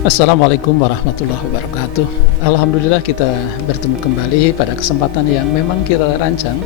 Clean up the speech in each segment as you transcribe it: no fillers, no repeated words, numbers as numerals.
Assalamualaikum warahmatullahi wabarakatuh. Alhamdulillah kita bertemu kembali pada kesempatan yang memang kita rancang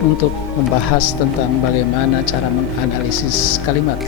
untuk membahas tentang bagaimana cara menganalisis kalimat.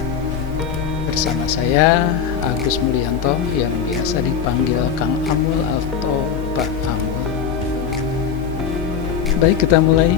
Bersama saya Agus Mulyanto yang biasa dipanggil Kang Amul atau Pak Amul. Baik, kita mulai.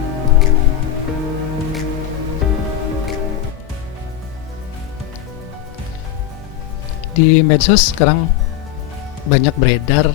Di medsos sekarang banyak beredar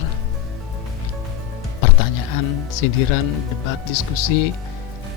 pertanyaan, sindiran, debat, diskusi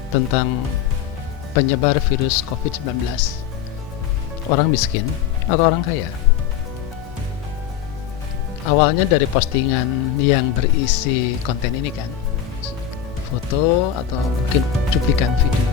tentang penyebar virus COVID-19. Orang miskin atau orang kaya? Awalnya dari postingan yang berisi konten ini kan, foto atau mungkin cuplikan video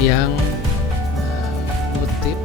yang mengutip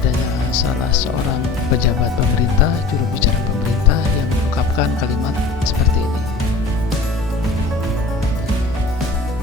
adanya salah seorang pejabat pemerintah, juru bicara pemerintah yang mengungkapkan kalimat seperti ini.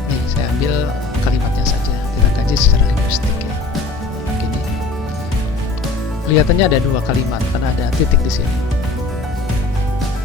Nih, saya ambil kalimatnya saja, kita kaji secara linguistik ya. Begini. Kelihatannya ada dua kalimat karena ada titik di sini.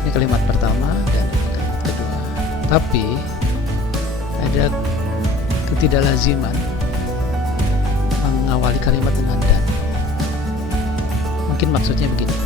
Ini kalimat pertama dan kalimat kedua. Tapi ada ketidaklaziman mengawali kalimat dengan dan. Mungkin maksudnya begini,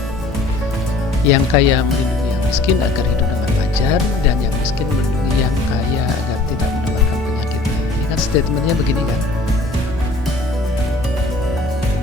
yang kaya melindungi yang miskin agar hidup dengan wajar, dan yang miskin melindungi yang kaya agar tidak menularkan penyakitnya. Ini kan statementnya begini kan.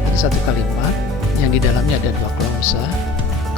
Ini satu kalimat yang di dalamnya ada dua klausa.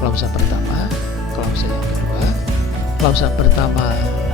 Klausa pertama, klausa yang kedua. Klausa pertama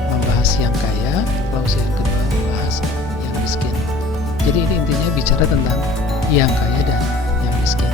membahas yang kaya, klausa yang kedua membahas yang miskin. Jadi ini intinya bicara tentang yang kaya dan yang miskin.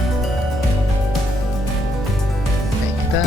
Kita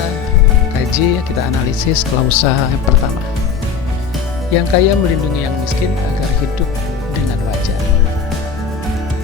kaji, kita analisis klausa yang pertama. Yang kaya melindungi yang miskin agar hidup dengan wajar.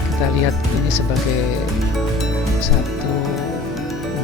Kita lihat ini sebagai satu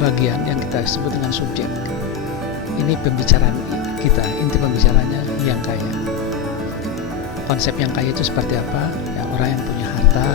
bagian yang kita sebut dengan subjek. Ini pembicaraan kita, inti pembicaranya yang kaya. Konsep yang kaya itu seperti apa? Ya, orang yang punya harta,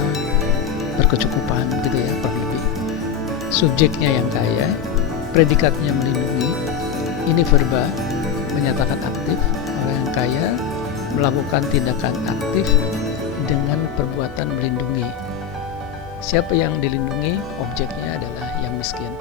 berkecukupan gitu ya, kurang lebih. Subjeknya yang kaya, predikatnya melindungi, ini verba menyatakan aktif. Orang yang kaya melakukan tindakan aktif dengan perbuatan melindungi. Siapa yang dilindungi? Objeknya adalah yang miskin.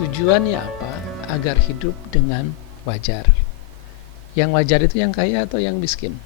Tujuannya apa? Agar hidup dengan wajar. Yang wajar itu yang kaya atau yang miskin?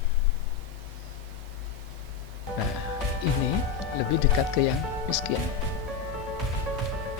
Nah, ini lebih dekat ke yang miskin.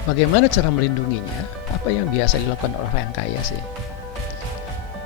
Bagaimana cara melindunginya? Apa yang biasa dilakukan orang yang kaya sih?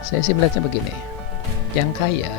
Saya sih melihatnya begini. Yang kaya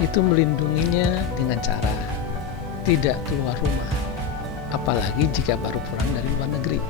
itu melindunginya dengan cara tidak keluar rumah. Apalagi jika baru pulang dari luar negeri.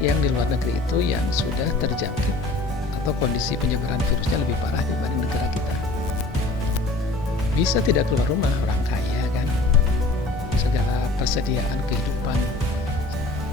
Yang di luar negeri itu yang sudah terjangkit atau kondisi penyebaran virusnya lebih parah dibanding negara kita. Bisa tidak keluar rumah orang kaya kan? Segala persediaan kehidupan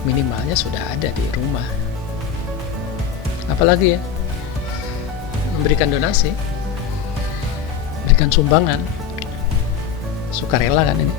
minimalnya sudah ada di rumah. Apalagi ya, memberikan donasi, berikan sumbangan, sukarela kan ini,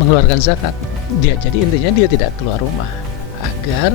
mengeluarkan zakat. Jadi intinya dia tidak keluar rumah agar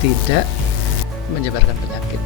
tidak menyebarkan penyakit.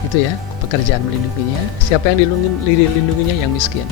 Itu ya pekerjaan melindunginya. Siapa yang dilindunginya? Yang miskin,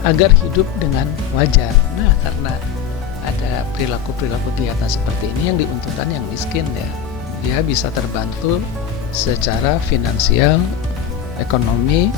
agar hidup dengan wajar. Nah, karena ada perilaku-perilaku kegiatan seperti ini yang diuntungkan yang miskin ya. Dia bisa terbantu secara finansial, ekonomi,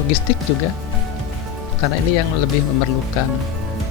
logistik juga. Karena ini yang lebih memerlukan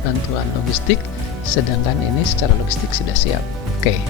bantuan logistik, sedangkan ini secara logistik sudah siap. Oke,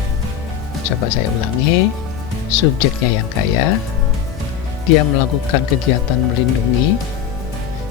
coba saya ulangi. Subjeknya yang kaya, dia melakukan kegiatan melindungi.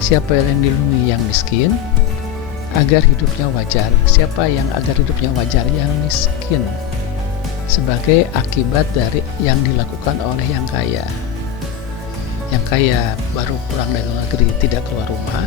Siapa yang dilindungi? Yang miskin, agar hidupnya wajar. Siapa yang agar hidupnya wajar? Yang miskin, sebagai akibat dari yang dilakukan oleh yang kaya. Yang kaya baru pulang dari luar negeri, tidak keluar rumah.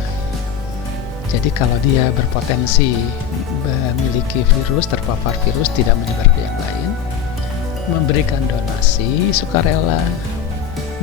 Jadi kalau dia berpotensi memiliki virus, terpapar virus, tidak menyebar ke yang lain, memberikan donasi, sukarela,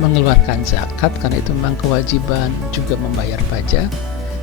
mengeluarkan zakat, karena itu memang kewajiban, juga membayar pajak.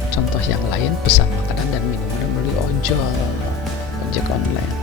Contoh yang lain, pesan makanan dan minuman ojol, ojek online.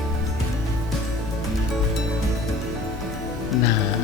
Nah,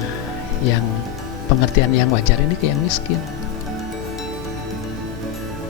yang pengertian yang wajar ini ke yang miskin.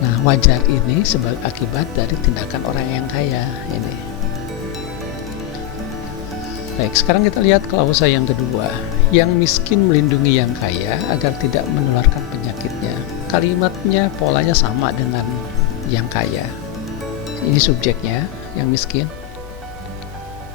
Nah, wajar ini sebagai akibat dari tindakan orang yang kaya ini. Baik, sekarang kita lihat klausa yang kedua. Yang miskin melindungi yang kaya agar tidak menularkan penyakitnya. Kalimatnya, polanya sama dengan yang kaya. Ini subjeknya, yang miskin.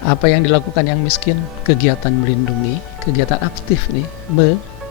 Apa yang dilakukan yang miskin? Kegiatan melindungi, kegiatan aktif nih,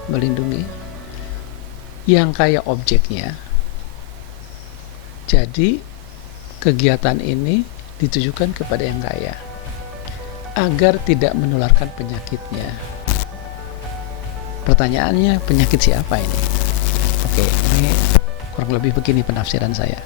melindungi. Yang kaya objeknya. Jadi kegiatan ini ditujukan kepada yang kaya agar tidak menularkan penyakitnya. Pertanyaannya, penyakit siapa ini? Oke, ini kurang lebih begini penafsiran saya.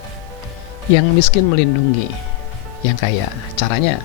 Yang miskin melindungi yang kaya. Caranya,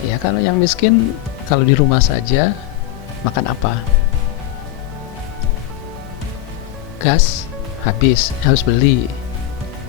ya kalau yang miskin kalau di rumah saja makan apa? Gas habis, harus beli.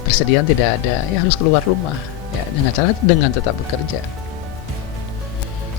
Persediaan tidak ada, ya harus keluar rumah. Ya, dengan tetap bekerja.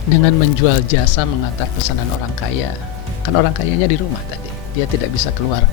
Dengan menjual jasa mengantar pesanan orang kaya. Kan orang kayanya di rumah tadi. Dia tidak bisa keluar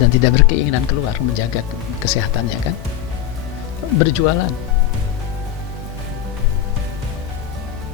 dan tidak berkeinginan keluar menjaga kesehatannya kan. Berjualan.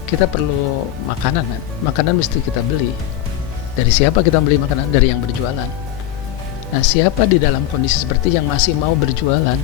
Kita perlu makanan kan? Makanan mesti kita beli. Dari siapa kita beli makanan? Dari yang berjualan. Nah, siapa di dalam kondisi seperti yang masih mau berjualan?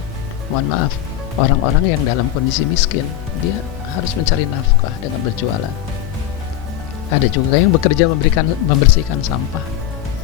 Mohon maaf, orang-orang yang dalam kondisi miskin, dia harus mencari nafkah dengan berjualan. Ada juga yang bekerja membersihkan sampah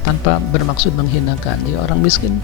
tanpa bermaksud menghinakan. Dia orang miskin,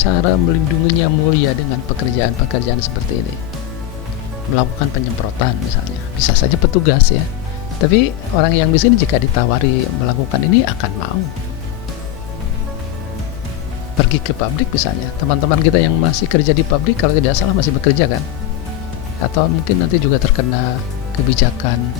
cara melindunginya mulia dengan pekerjaan-pekerjaan seperti ini. Melakukan penyemprotan misalnya, bisa saja petugas ya. Tapi orang yang miskin jika ditawari melakukan ini akan mau. Pergi ke pabrik misalnya, teman-teman kita yang masih kerja di pabrik kalau tidak salah masih bekerja kan, atau mungkin nanti juga terkena kebijakan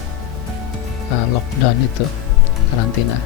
lockdown itu, karantina.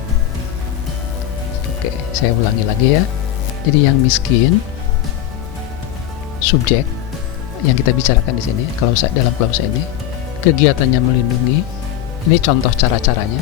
Oke, saya ulangi lagi ya. Jadi yang miskin, subjek yang kita bicarakan di sini, dalam klausa ini, kegiatannya melindungi. Ini contoh cara-caranya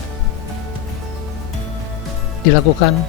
dilakukan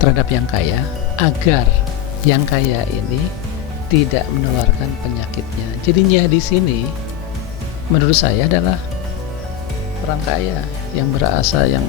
terhadap yang kaya agar yang kaya ini tidak menularkan penyakitnya. Jadinya di sini menurut saya adalah orang kaya yang berasa, yang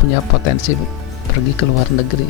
punya potensi pergi ke luar negeri.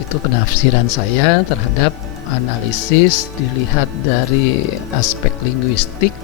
Itu penafsiran saya terhadap analisis dilihat dari aspek linguistik.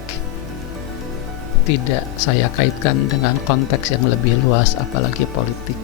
Tidak saya kaitkan dengan konteks yang lebih luas, apalagi politik.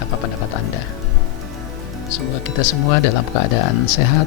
Apa pendapat Anda? Semoga kita semua dalam keadaan sehat,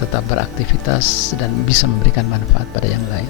tetap beraktivitas, dan bisa memberikan manfaat pada yang lain.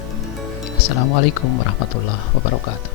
Assalamualaikum warahmatullahi wabarakatuh.